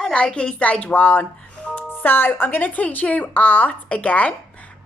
Hello, Key Stage 1. So I'm going to teach you art again.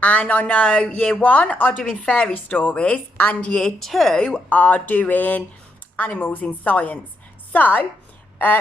And I know Year 1 are doing fairy stories and Year 2 are doing animals in science. So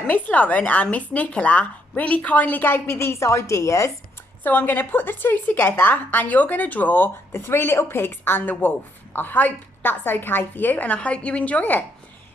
Miss Lauren and Miss Nicola really kindly gave me these ideas. So I'm going to put the two together and you're going to draw the 3 little pigs and the wolf. I hope that's okay for you and I hope you enjoy it.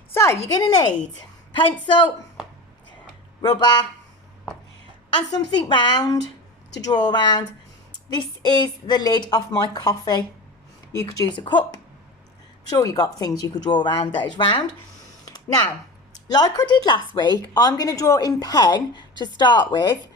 So you're going to need pencil, rubber, and something round to draw around. This is the lid off my coffee. You could use a cup. I'm sure you got things you could draw around that is round. Now, like I did last week, I'm going to draw in pen to start with.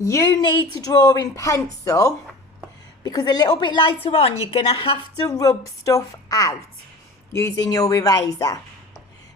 You need to draw in pencil because a little bit later on you're going to have to rub stuff out using your eraser.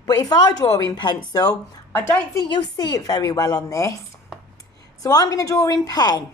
But if I draw in pencil, I don't think you'll see it very well on this. So I'm going to draw in pen,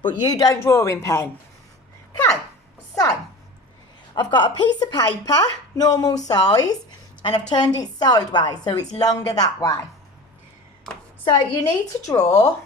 but you don't draw in pen. Okay, so I've got a piece of paper, normal size, and I've turned it sideways, so it's longer that way. So you need to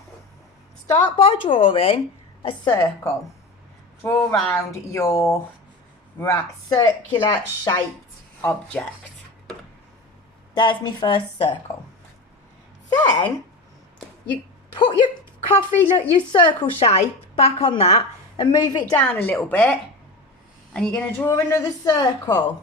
start by drawing a circle. Draw around your circular shaped object. There's my first circle. Then you put your circle shape back on that and move it down a little bit. And you're going to draw another circle.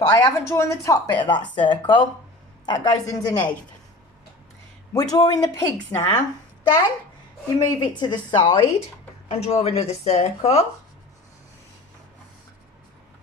But I haven't drawn the top bit of that circle. That goes underneath. We're drawing the pigs now. Then you move it to the side and draw another circle.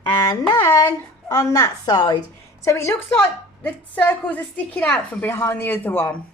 And then on that side. So it looks like the circles are sticking out from behind the other one.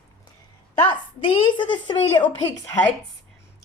These are the 3 little pigs' heads,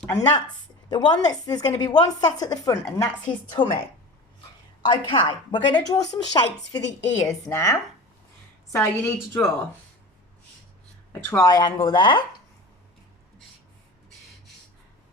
and that's the one there's going to be one sat at the front, and that's his tummy. Okay, we're going to draw some shapes for the ears now. So you need to draw a triangle there,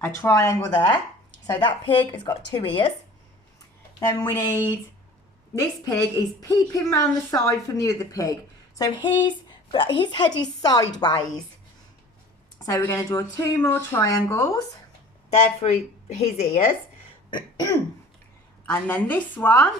a triangle there. So that pig has got 2 ears. Then we need, this pig is peeping round the side from the other pig. So his head is sideways. So we're going to draw 2 more triangles. They're for his ears. And then this one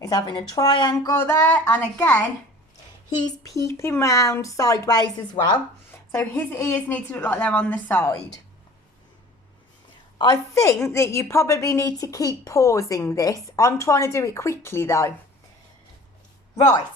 is having a triangle there. And again, he's peeping round sideways as well. So his ears need to look like they're on the side. I think that you probably need to keep pausing this. I'm trying to do it quickly though. Right.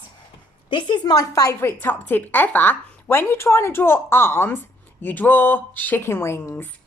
This is my favourite top tip ever. When you're trying to draw arms, you draw chicken wings.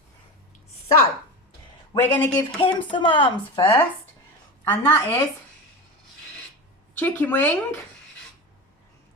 So, we're going to give him some arms first. And that is chicken wing.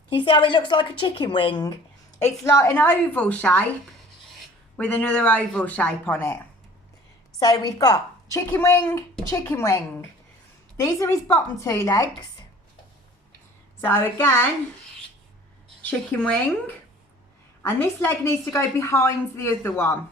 Can you see how it looks like a chicken wing? It's like an oval shape with another oval shape on it. So we've got chicken wing, chicken wing. These are his bottom 2 legs. So again, chicken wing. And this leg needs to go behind the other one.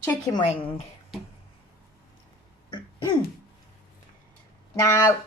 Chicken wing. Now,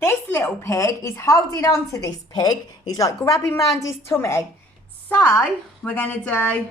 this little pig is holding on to this pig. He's like grabbing round his tummy. So, we're going to do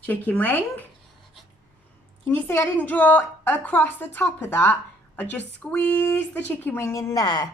chicken wing. Can you see I didn't draw across the top of that? I just squeezed the chicken wing in there.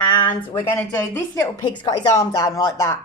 And we're going to do, this little pig's got his arm down like that.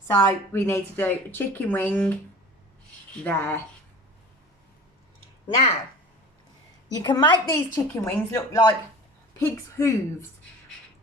So we need to do a chicken wing there. Now, you can make these chicken wings look like pig's hooves.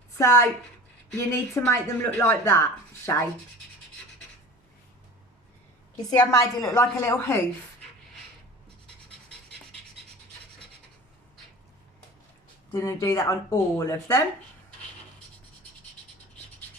So you need to make them look like that shape. You see I've made it look like a little hoof. I'm going to do that on all of them.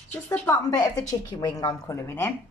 Just the bottom bit of the chicken wing I'm colouring in.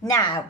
Now,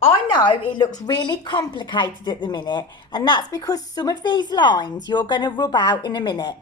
I know it looks really complicated at the minute, and that's because some of these lines you're going to rub out in a minute.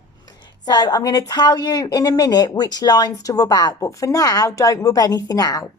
So I'm going to tell you in a minute which lines to rub out, but for now, don't rub anything out.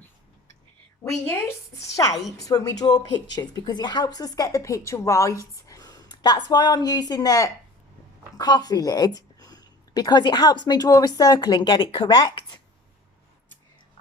We use shapes when we draw pictures because it helps us get the picture right. That's why I'm using the coffee lid, because it helps me draw a circle and get it correct.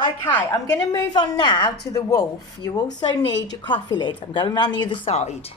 Okay, I'm going to move on now to the wolf. You also need your coffee lid. I'm going around the other side.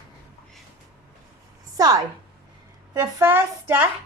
So, the first step,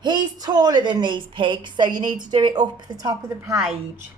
he's taller than these pigs, so you need to do it up the top of the page.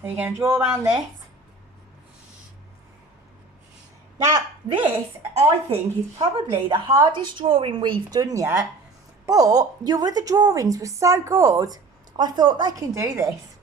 So you're going to draw around this. Now, this, I think, is probably the hardest drawing we've done yet, but your other drawings were so good, I thought they can do this.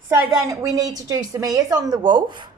So then we need to do some ears on the wolf.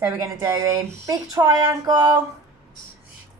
So we're going to do a big triangle.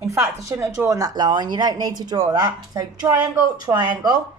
In fact, I shouldn't have drawn that line. You don't need to draw that. So triangle, triangle.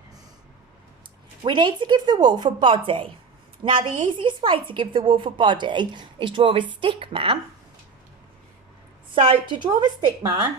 We need to give the wolf a body. Now, the easiest way to give the wolf a body is draw a stick man. So to draw a stick man,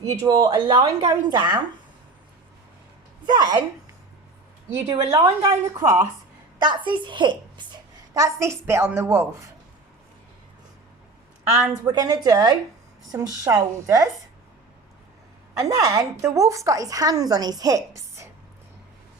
you draw a line going down. Then you do a line going across. That's his hips. That's this bit on the wolf. And we're going to do some shoulders. And then the wolf's got his hands on his hips.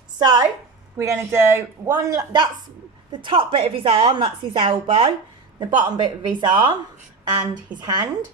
So we're going to do one, that's the top bit of his arm, that's his elbow. The bottom bit of his arm and his hand.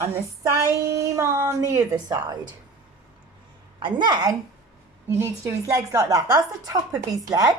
And the same on the other side. And then you need to do his legs like that. That's the top of his leg.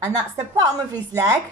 And that's the bottom of his leg.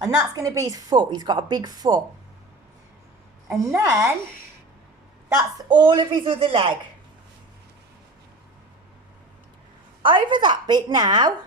And that's going to be his foot. He's got a big foot. And then that's all of his other leg. Over that bit now,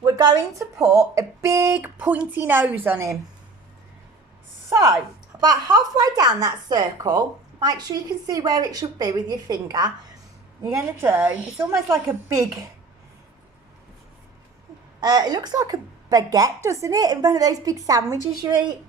we're going to put a big pointy nose on him. So, about halfway down that circle, make sure you can see where it should be with your finger. You're going to do, it's almost like a big, it looks like a baguette, doesn't it? And one of those big sandwiches you eat.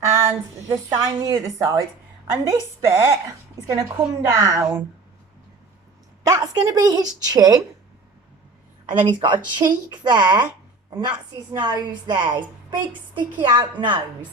And the same the other side. And this bit is going to come down. That's going to be his chin. And then he's got a cheek there. And that's his nose there. His big sticky out nose.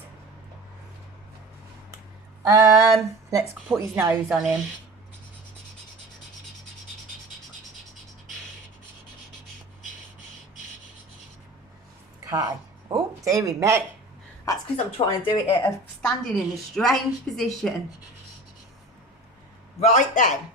Let's put his nose on him. Okay. Oh, dearie me. That's because I'm trying to do it standing in a strange position. Right then.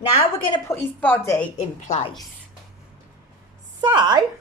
Now we're going to put his body in place. So,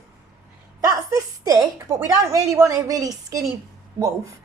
that's the stick, but we don't really want a really skinny wolf.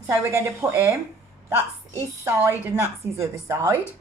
So we're going to put him, that's his side and that's his other side.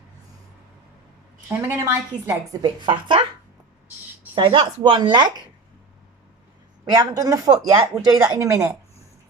And we're going to make his legs a bit fatter. So that's one leg. We haven't done the foot yet, we'll do that in a minute.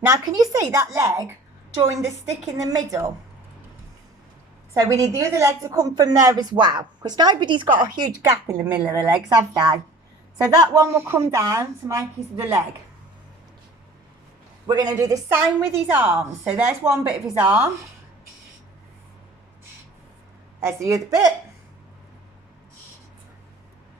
Now can you see that leg drawing the stick in the middle? So we need the other leg to come from there as well, because nobody's got a huge gap in the middle of the legs, have they? So that one will come down to make his other leg. We're going to do the same with his arms. So there's one bit of his arm. There's the other bit.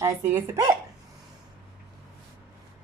There's the other bit.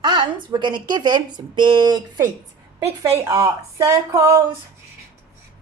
And we're going to give him some big feet. Big feet are circles.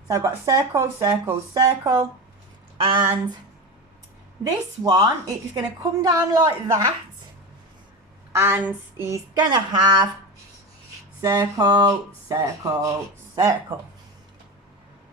So I've got circle, circle, circle. And this one, it's going to come down like that. And he's going to have circle, circle, circle.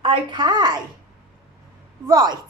Okay. Right.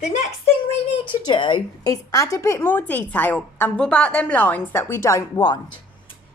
The next thing we need to do is add a bit more detail and rub out them lines that we don't want.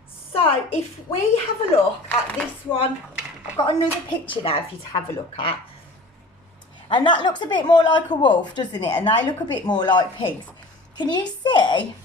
So if we have a look at this one, I've got another picture now for you to have a look at. And that looks a bit more like a wolf, doesn't it? And they look a bit more like pigs. Can you see?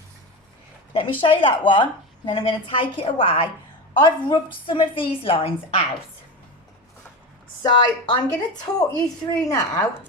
Let me show you that one. Then I'm going to take it away. I've rubbed some of these lines out. So I'm going to talk you through now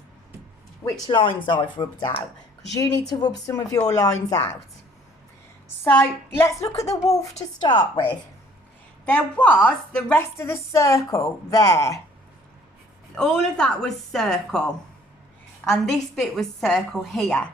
which lines I've rubbed out, because you need to rub some of your lines out. So let's look at the wolf to start with. There was the rest of the circle there. All of that was circle. And this bit was circle here.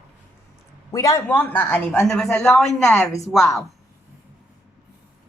We don't want that anymore. And there was a line there as well.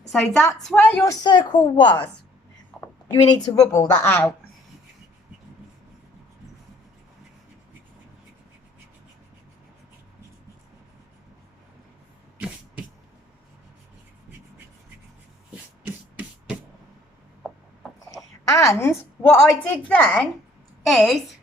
So that's where your circle was. You need to rub all that out. And what I did then is,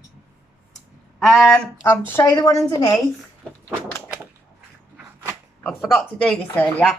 I'll show you the one underneath. I forgot to do this earlier.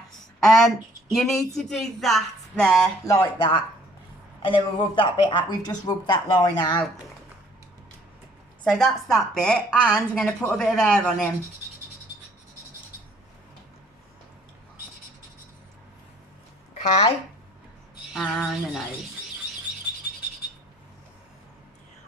You need to do that there, like that. And then we'll rub that bit out. We've just rubbed that line out. So that's that bit. And we're going to put a bit of air on him. Okay. And the nose.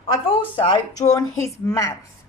I've also drawn his mouth.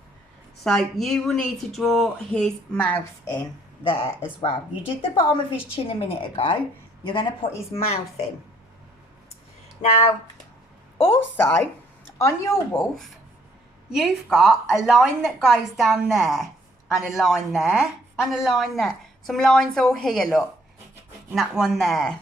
So you will need to draw his mouth in there as well. You did the bottom of his chin a minute ago. You're going to put his mouth in. Now, also, on your wolf, you've got a line that goes down there, and a line there, and a line there. Some lines all here, look, and that one there.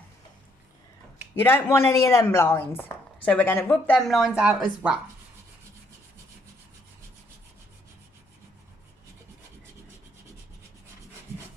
You don't want any of them lines, so we're going to rub them lines out as well.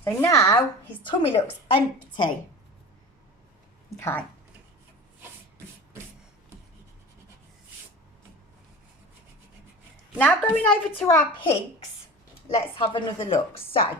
So now his tummy looks empty. Okay. Now going over to our pigs, let's have another look. So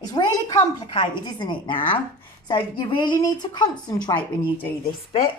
it's really complicated, isn't it now? So you really need to concentrate when you do this bit.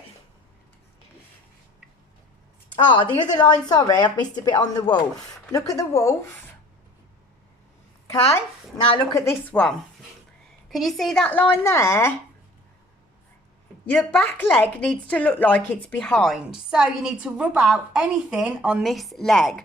Oh, the other line, sorry, I've missed a bit on the wolf. Look at the wolf. Okay, now look at this one. Can you see that line there? Your back leg needs to look like it's behind. So you need to rub out anything on this leg.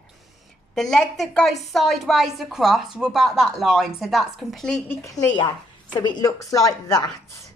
The leg that goes sideways across, rub out that line so that's completely clear. So it looks like that.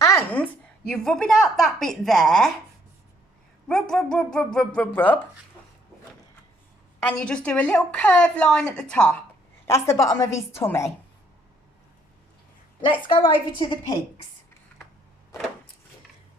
And you're rubbing out that bit there. Rub, rub, rub, rub, rub, rub, rub. And you just do a little curved line at the top. That's the bottom of his tummy. Let's go over to the pigs.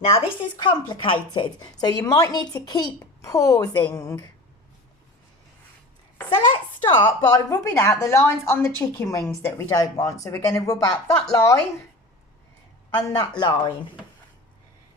Now this is complicated, so you might need to keep pausing. So let's start by rubbing out the lines on the chicken wings that we don't want. So we're going to rub out that line and that line.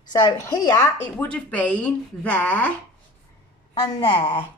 So here it would have been there and there.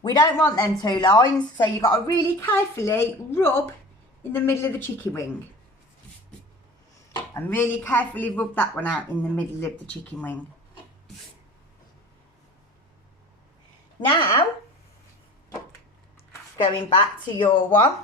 We don't want them two lines, so you've got to really carefully rub in the middle of the chicken wing. And really carefully rub that one out in the middle of the chicken wing. Now, going back to your one,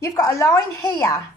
you've got a line here.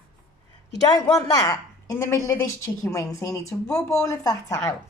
You don't want that in the middle of this chicken wing, so you need to rub all of that out.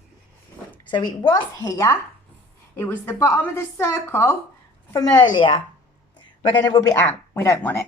So it was here. It was the bottom of the circle from earlier. We're going to rub it out. We don't want it.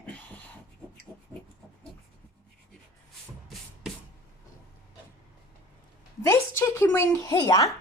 This chicken wing here,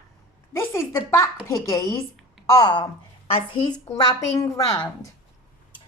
this is the back piggy's arm as he's grabbing round.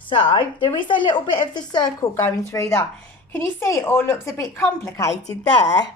So there is a little bit of the circle going through that. Can you see it all looks a bit complicated there?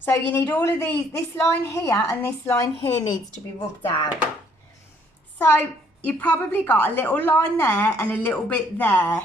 So you need all of these, this line here and this line here needs to be rubbed out. So you probably got a little line there and a little bit there.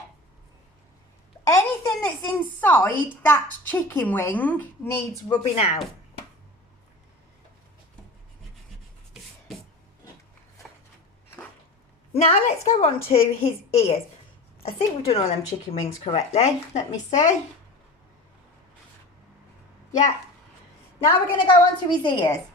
Anything that's inside that chicken wing needs rubbing out. Now let's go on to his ears. I think we've done all them chicken wings correctly. Let me see. Yeah. Now we're going to go on to his ears.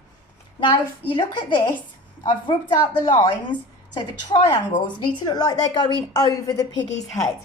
Now if you look at this, I've rubbed out the lines. So the triangles need to look like they're going over the piggy's head.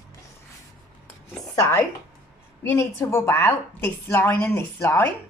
So you need to rub out this line and this line.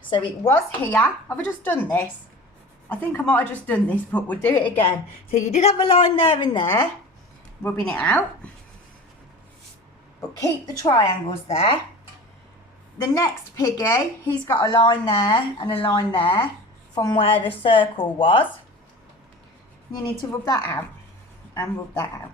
So it was here. Have I just done this? I think I might have just done this, but we'll do it again. So you did have a line there and there, rubbing it out. But keep the triangles there. The next piggy, he's got a line there and a line there from where the circle was. You need to rub that out and rub that out.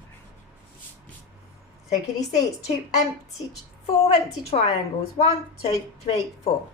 So can you see it's four empty triangles. 1, 2, 3, 4.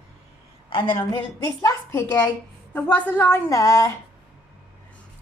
And then on this last piggy, there was a line there.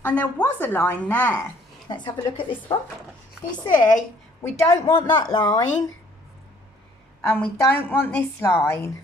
And there was a line there. Let's have a look at this one. You see, we don't want that line. And we don't want this line.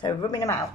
So rubbing them out.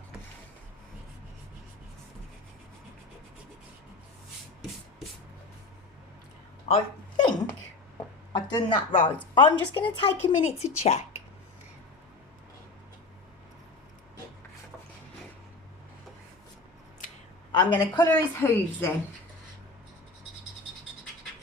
I think I've done that right. I'm just going to take a minute to check. I'm going to colour his hooves in.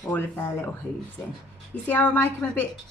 All of their little hooves in. You see how I make them a bit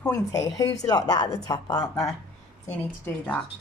pointy? Hooves are like that at the top, aren't they? So you need to do that.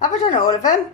Have I done all of them?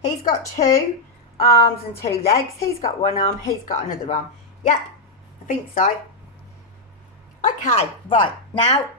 He's got 2 arms and 2 legs. He's got 1 arm. He's got another arm. Yep, I think so. Okay, right. Now,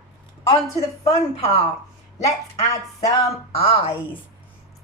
on to the fun part. Let's add some eyes.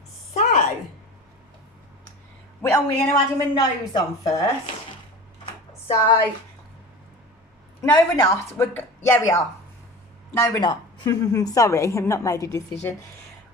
So, we're going to add him a nose on first. So, no, we're not. Yeah, we are. No, we're not. Sorry, I've not made a decision.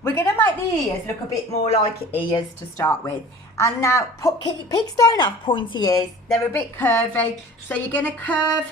We're going to make the ears look a bit more like ears to start with. And now, pigs don't have pointy ears. They're a bit curvy. So you're going to curve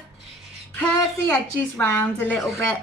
the edges round a little bit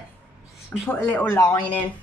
and put a little line in.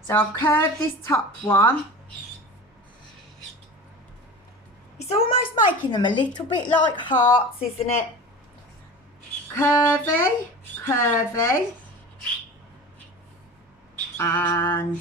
So I've curved this top one. It's almost making them a little bit like hearts, isn't it? Curvy, curvy. And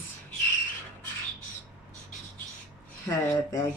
curvy.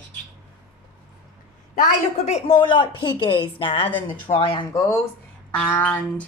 They look a bit more like pig ears now than the triangles. And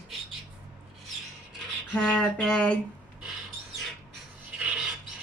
curvy.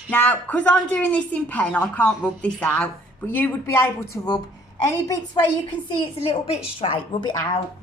Now, because I'm doing this in pen, I can't rub this out, but you would be able to rub any bits where you can see it's a little bit straight, rub it out.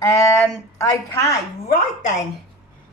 Okay, right then.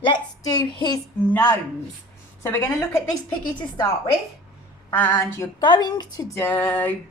Let's do his nose. So we're going to look at this piggy to start with. And you're going to do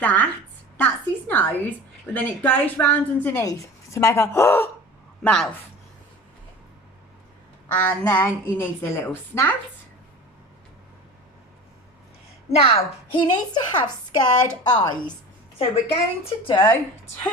that. That's his nose. But then it goes round underneath to make a mouth. And then he needs a little snout. Now, he needs to have scared eyes. So we're going to do 2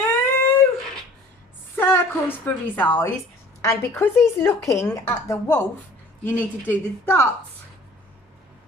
circles for his eyes. And because he's looking at the wolf, you need to do the dots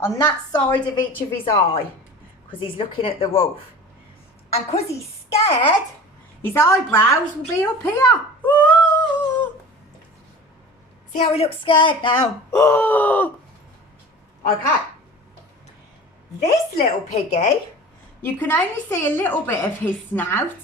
on that side of each of his eye, because he's looking at the wolf. And because he's scared, his eyebrows will be up here. Ooh. See how he looks scared now? Ooh. Okay. This little piggy, you can only see a little bit of his snout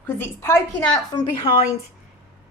because it's poking out from behind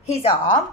his arm.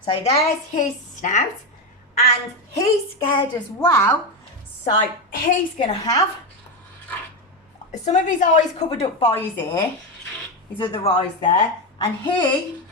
So there's his snout, and he's scared as well. So he's going to have some of his eyes covered up by his ear, his other eyes there, and he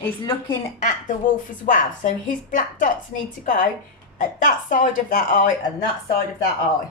is looking at the wolf as well. So his black dots need to go at that side of that eye and that side of that eye.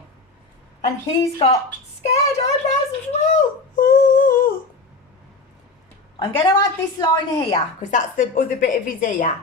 And he's got scared eyebrows as well. Ooh. I'm going to add this line here because that's the other bit of his ear.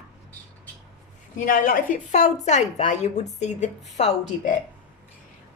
You know, like if it folds over, you would see the foldy bit.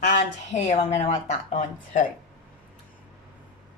And here I'm going to add that line too.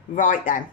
Right then.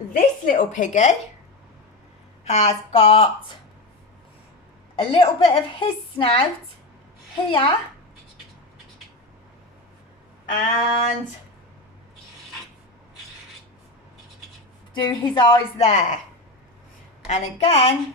This little piggy has got a little bit of his snout here. And do his eyes there. And again,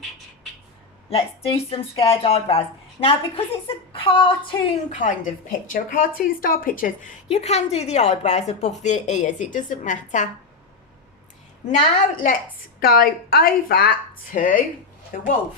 let's do some scared eyebrows. Now, because it's a cartoon kind of picture, a cartoon style pictures, you can do the eyebrows above the ears. It doesn't matter. Now, let's go over to the wolf.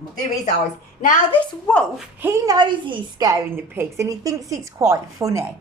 We'll do his eyes. Now this wolf, he knows he's scaring the pigs and he thinks it's quite funny.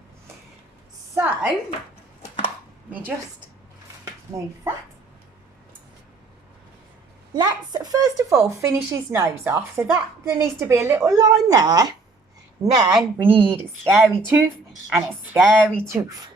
So, let me just move that. Let's first of all finish his nose off. So that there needs to be a little line there. And then we need a scary tooth and a scary tooth.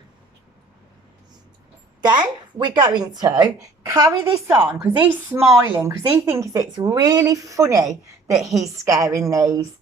Then we're going to carry this on because he's smiling because he thinks it's really funny that he's scaring these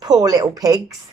poor little pigs.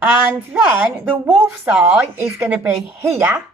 And then the wolf's eye is going to be here,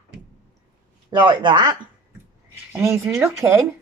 like that. And he's looking.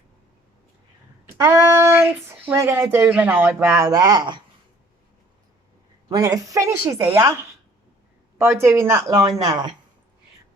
And we're going to do him an eyebrow there. We're going to finish his ear by doing that line there.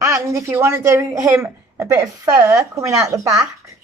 And if you want to do him a bit of fur coming out the back,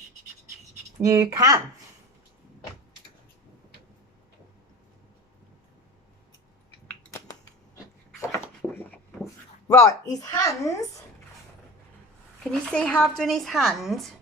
you can. Right, his hands. Can you see how I've done his hand?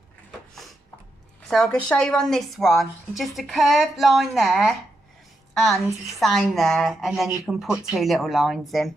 So I'm going to show you on this one. Just a curved line there and same there. And then you can put two little lines in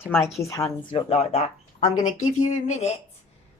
to make his hands look like that. I'm going to give you a minute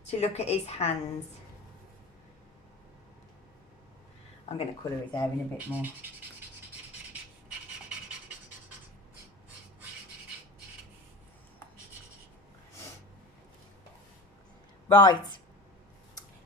to look at his hands. I'm going to colour his hair in a bit more. Right.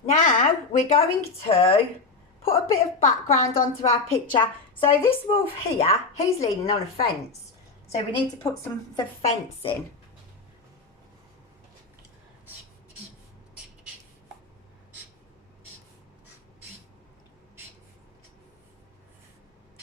Now we're going to put a bit of background onto our picture. So this wolf here, he's leaning on a fence. So we need to put some of the fence in.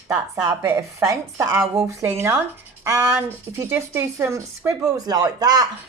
That's our bit of fence that our wolf's leaning on. And if you just do some scribbles like that,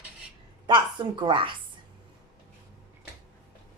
that's some grass.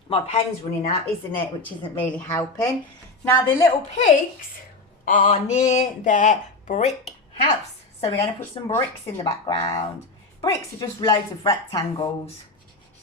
My pen's running out, isn't it? Which isn't really helping. Now the little pigs are near their brick house. So we're going to put some bricks in the background. Bricks are just loads of rectangles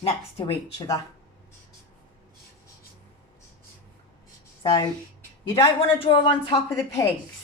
next to each other. So you don't want to draw on top of the pigs.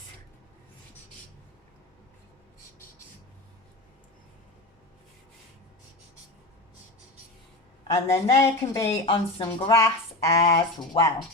And then there can be on some grass as well.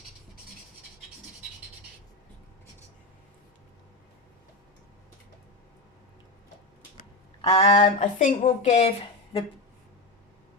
I think we'll give the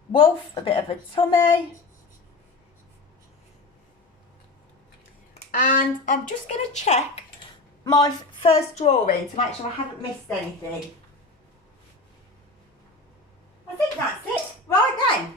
wolf a bit of a tummy. And I'm just going to check my first drawing to make sure I haven't missed anything. I think that's it. Right then.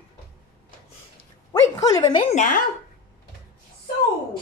We can colour them in now. So,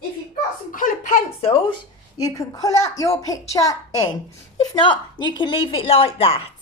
if you've got some coloured pencils, you can colour your picture in. If not, you can leave it like that.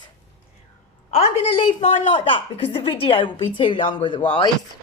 I'm going to leave mine like that because the video will be too long otherwise.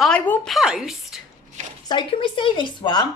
I will post, so can we see this one?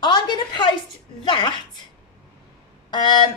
I'm going to post that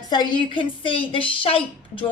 so you can see the shape drawn.